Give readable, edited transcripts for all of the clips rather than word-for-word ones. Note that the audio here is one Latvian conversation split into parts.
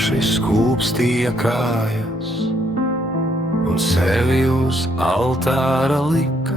droši skūpstīja kājas un sevi uz altāra lika.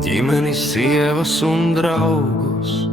Ģimeni, sievas un draugus,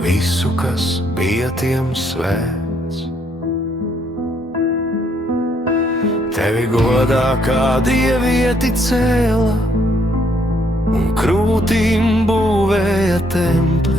visu, kas bija tiem svēts. Tevi godā kā dievieti cēla un krūtīm būvēja templi.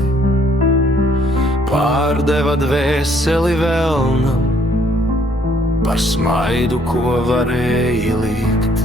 Pārdeva dvēseli velnam par smaidu, ko varēja likt.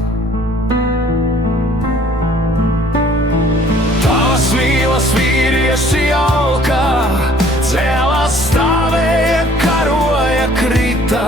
Tavas mīlas vīrieši alkā, cēlās, stāvēja, karoja, krita,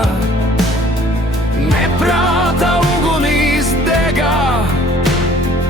neprāta ugunīs degā,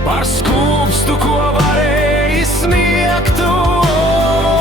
par skūpstu, ko varēja sniegt.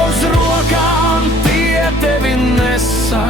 Uz rokām tie tevi nesa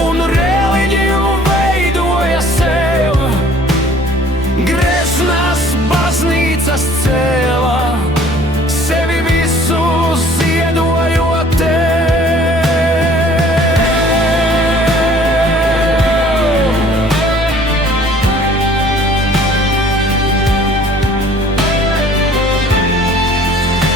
un reliģiju veidoja sev. Greznās baznīcas cēlā, sevi visu ziedojot tev.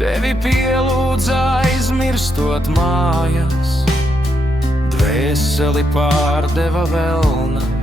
Tevi pielūdza aizmirstot mājas, dvēseli pārdeva velnam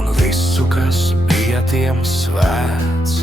un visu, kas bija tiem svēts.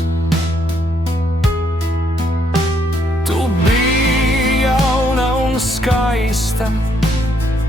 Tu biji jauna un skaista,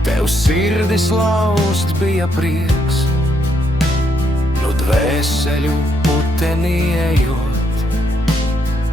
tev sirdis laust bija prieks, nu dvēseļu putenī ejot,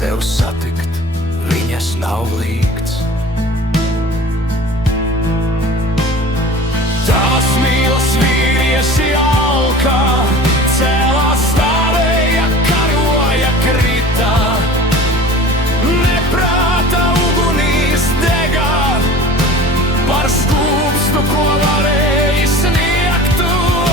tev satikt viņas nav līgts. Tavas mīlas vīrieši